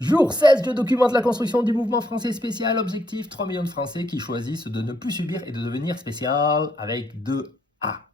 Jour 16, je documente la construction du mouvement français spécial. Objectif 3 millions de Français qui choisissent de ne plus subir et de devenir spécial avec 2 A.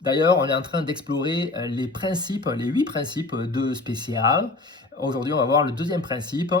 D'ailleurs, on est en train d'explorer les principes, les 8 principes de spécial. Aujourd'hui, on va voir le deuxième principe,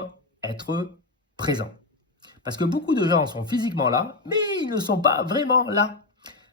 être présent. Parce que beaucoup de gens sont physiquement là, mais ils ne sont pas vraiment là.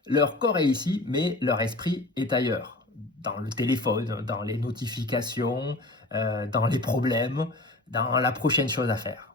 Leur corps est ici, mais leur esprit est ailleurs. Dans le téléphone, dans les notifications, dans les problèmes, dans la prochaine chose à faire.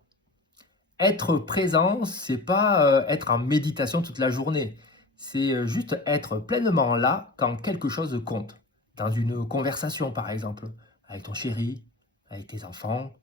Être présent, c'est pas être en méditation toute la journée. C'est juste être pleinement là quand quelque chose compte. Dans une conversation, par exemple, avec ton chéri, avec tes enfants,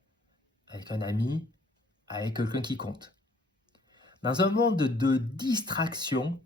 avec un ami, avec quelqu'un qui compte. Dans un monde de distraction,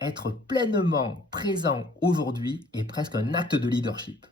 être pleinement présent aujourd'hui est presque un acte de leadership.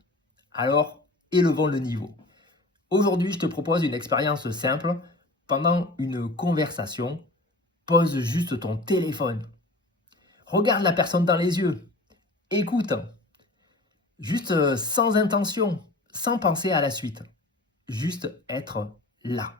Alors, élevons le niveau. Aujourd'hui, je te propose une expérience simple. Pendant une conversation, pose juste ton téléphone. Regarde la personne dans les yeux. Écoute. Juste sans intention, sans penser à la suite. Juste être là.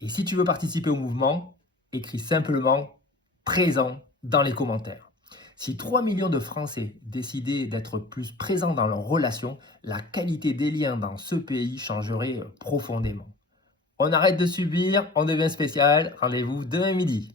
Et si tu veux participer au mouvement, écris simplement présent dans les commentaires. Si 3 millions de Français décidaient d'être plus présents dans leurs relations, la qualité des liens dans ce pays changerait profondément. On arrête de subir, on devient spécial. Rendez-vous demain midi.